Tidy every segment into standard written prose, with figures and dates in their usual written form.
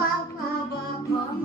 প ব ভ ম।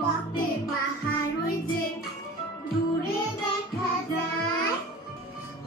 পথে পাহাড় ওই যে দূরে দেখা যায়,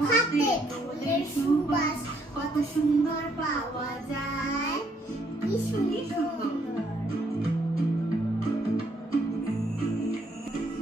হাতে ফুলের সুবাস কত সুন্দর পাওয়া যায়। কি সুন্দর।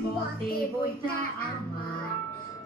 পথে বইটা আমার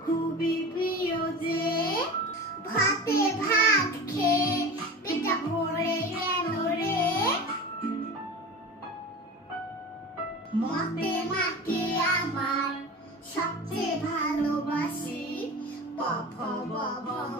খুবই প্রিয় যে, ভাতে ভাত খেয়ে পেটটা ভরে গেল রে। মতে মাকে আমার সবচেয়ে ভালোবাসি, প ফ ব ভ ম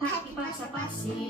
থাকি পাশাপাশি।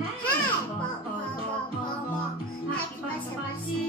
হ্যাঁ, প ফ ব ভ ম থাকি পাশাপাশি।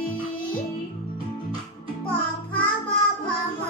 প ফ ব ভ ম,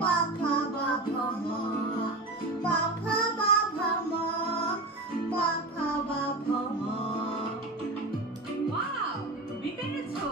প ফ ব ভ ম, প ফ ব ভ ম, প ফ ব ভ ম। ওয়াও, তুমি পেরেছো।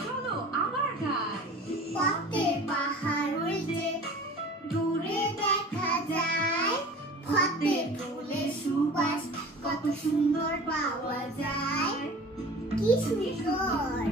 চলো আবার গাই। পথে পাহাড় ওই যে দূরে দেখা যায়, ফতে ফুলের সুবাস কত সুন্দর পাওয়া যায়। কি সুন্দর।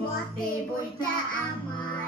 পথে বইটা আমার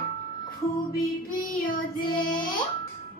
খুবই প্রিয় যে,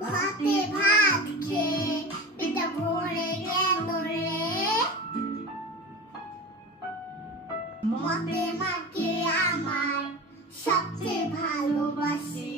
ভাতে ভাত খেয়ে পেটটা ভরে গেল রে। মতে মাকে আমার সবচেয়ে ভালোবাসি,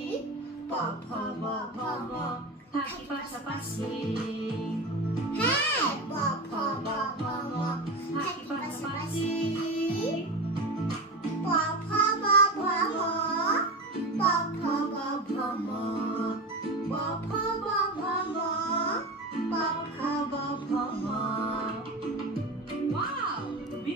প ফ ব ভ ম থাকি পাশাপাশি। হ্যাঁ, প ফ ব ভ ম থাকি পাশাপাশি। প ফ ব ভ ম, প ফ ব ভ ম, প ফ